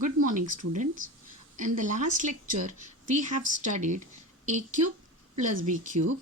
Good morning, students. In the last lecture, we have studied a cube plus b cube,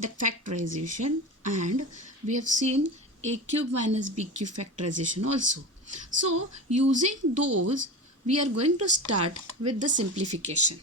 the factorization, and we have seen a cube minus b cube factorization also. So, using those, we are going to start with the simplification.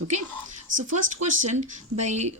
Okay. So, first question by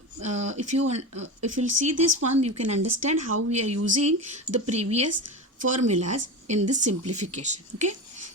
if you'll see this one, you can understand how we are using the previous formulas in this simplification. Okay.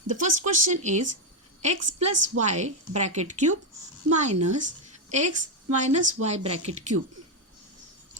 The first question is x plus y bracket cube minus x minus y bracket cube.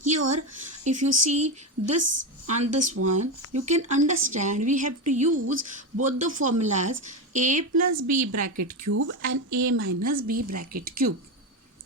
Here, if you see this on this one, you can understand we have to use both the formulas a plus b bracket cube and a minus b bracket cube.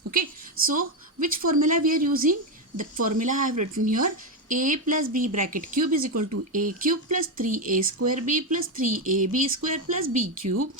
Okay, so which formula we are using? That formula I have written here: a plus b bracket cube is equal to a cube plus 3a square b plus 3ab square plus b cube,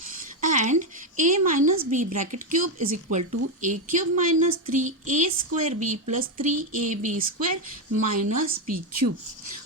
and a minus b bracket cube is equal to a cube minus 3a square b plus 3ab square minus b cube.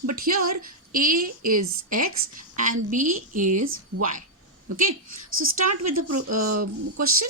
But here a is x and b is y. Okay, so start with the question.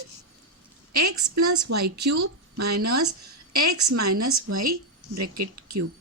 X plus y cube minus x minus y bracket cube.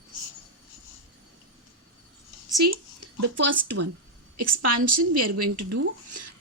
See the first one, expansion. We are going to do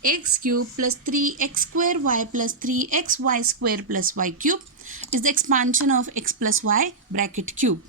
x cube plus 3x square y plus 3xy square plus y cube is the expansion of x plus y bracket cube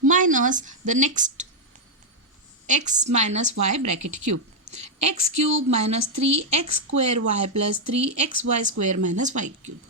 minus the next x minus y bracket cube. X cube minus 3x square y plus 3xy square minus y cube.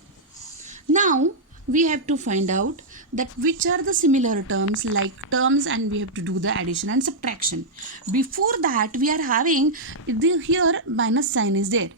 Now we have to find out that which are the similar terms like terms, and we have to do the addition and subtraction. Before that, we are having here minus sign is there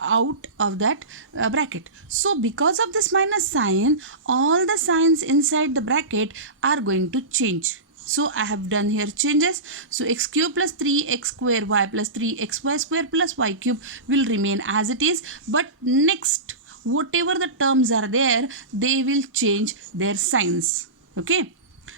out of that bracket. So because of this minus sign, all the signs inside the bracket are going to change. So I have done here changes. So x cube plus 3x square y plus 3xy square plus y cube will remain as it is. But next, whatever the terms are there, they will change their signs. Okay.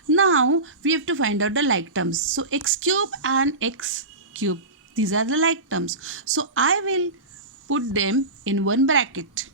Now we have to find out the like terms. So x cube and x cube, these are the like terms. So I will put them in one bracket.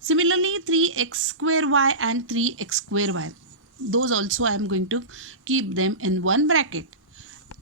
Similarly, 3x square y and 3x square y, those also I am going to keep them in one bracket.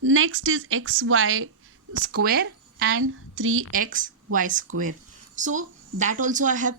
Next is xy square and 3xy square. So that also I have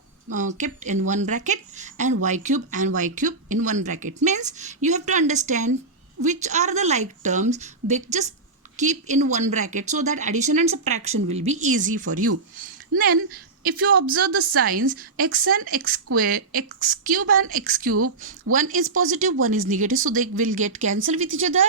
kept in one bracket, and y cube in one bracket. Means you have to understand which are the like terms, they just keep in one bracket so that addition and subtraction will be easy for you. Then if you observe the signs x and x square, x cube and x cube, one is positive, one is negative, so they will get cancelled with each other.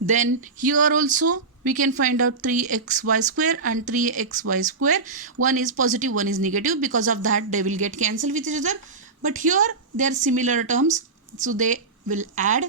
Then here also we can find out 3xy square and 3xy square, one is positive, one is negative, because of that they will get cancelled with each other. But here they are similar terms, so they will add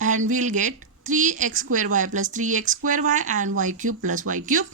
and we will get 3x square y plus 3x square y and y cube plus y cube.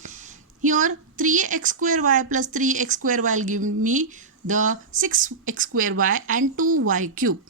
Here 3x square y plus 3x square y will give me the 6x square y and 2y cube.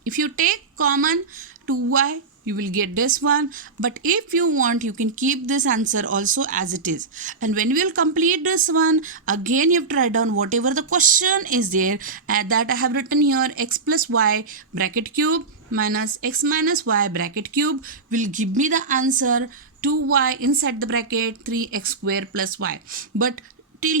If you take common 2y, you will get this one. But if you want, you can keep this answer also as it is. And when we will complete this one, again you have to write down whatever the question is there. That I have written here, x plus y bracket cube minus x minus y bracket cube will give me the answer 2y inside the bracket 3x square plus y. But till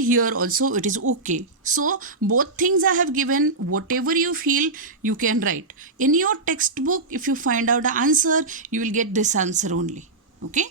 here also it is okay. So both things I have given, whatever you feel you can write. In your textbook, if you find out the answer, you will get this answer only. Okay.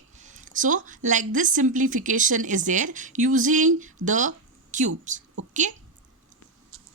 So like this simplification is there using the cubes. Okay.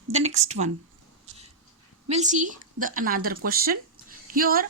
The next one, we'll see the another question. Here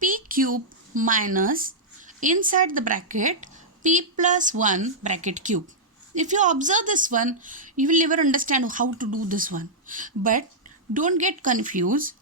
p cube minus inside the bracket p plus 1 bracket cube. If you observe this one, you will never understand how to do this one. But don't get confused.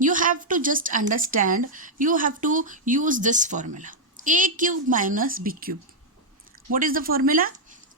You have to just understand, you have to use this formula. A cube minus b cube. What is the formula?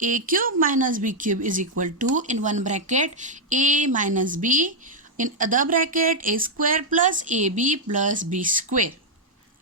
A cube minus b cube is equal to, in one bracket, a minus b, in other bracket, a square plus ab plus b square.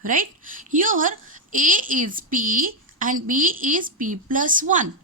Right? Here a is p and b is p plus 1.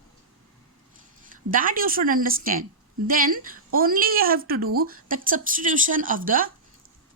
That you should understand. Then only you have to do that substitution of the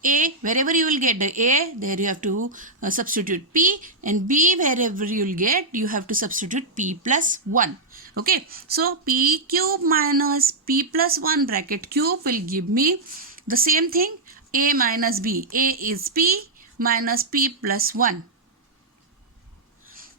A. Wherever you will get the A, there you have to substitute P, and B, wherever you will get, you have to substitute P plus 1. Okay, so P cube minus P plus 1 bracket cube will give me the same thing, A minus B. A is P minus P plus 1.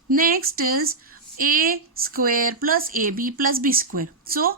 Next is A square plus AB plus B square. So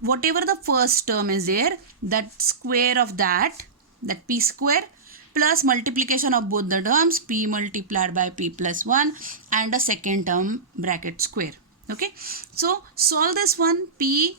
whatever the first term is there, that square of that P square plus multiplication of both the terms, P multiplied by P plus 1, and a second term bracket square. Okay, so solve this one. P,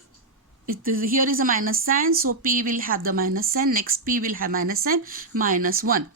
here is a minus sign, so P will have the minus sign. Next P will have minus sign, minus 1.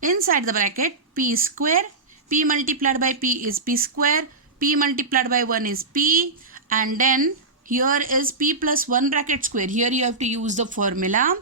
Inside the bracket, P square, P multiplied by P is P square, P multiplied by 1 is P, and then here is P plus 1 bracket square. Here you have to use the formula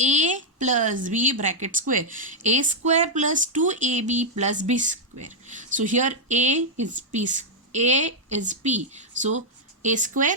A plus B bracket square. A square plus 2AB plus B square. So here A is P. A is P. So A square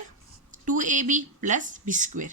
2AB plus B square.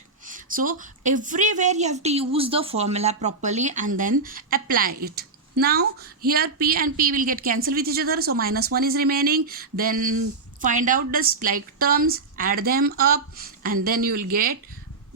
So everywhere you have to use the formula properly and then apply it. Now here P and P will get cancelled with each other. So minus 1 is remaining. Then find out the like terms, add them up, and then you will get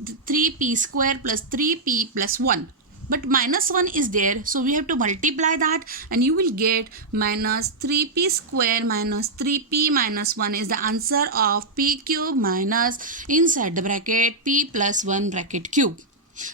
3P square plus 3P plus 1. But minus 1 is there, so we have to multiply that, and you will get minus 3P square minus 3P minus 1 is the answer of P cube minus inside the bracket P plus 1 bracket cube.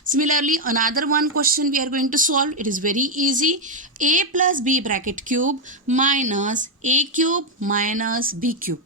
Similarly, another one question we are going to solve. It is very easy. A plus B bracket cube minus A cube minus B cube.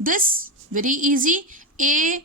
This very easy. A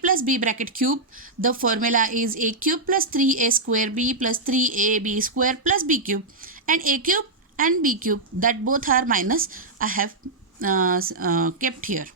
plus B bracket cube, the formula is A cube plus 3A square B plus 3AB square plus B cube, and A cube and B cube, that both are minus, I have kept here.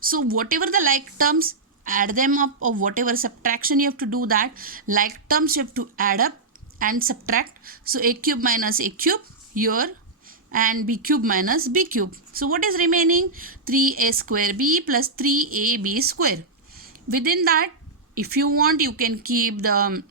So whatever the like terms, add them up, or whatever subtraction you have to do, that like terms you have to add up and subtract. So A cube minus A cube here, and B cube minus B cube. So what is remaining? 3A square B plus 3AB square. Within that, if you want, you can keep the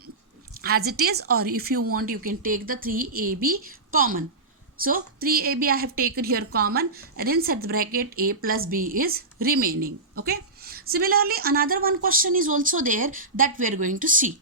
as it is, or if you want, you can take the 3AB common. So 3AB I have taken here common, and inside the bracket A plus B is remaining. Okay. Similarly, another one question is also there that we are going to see.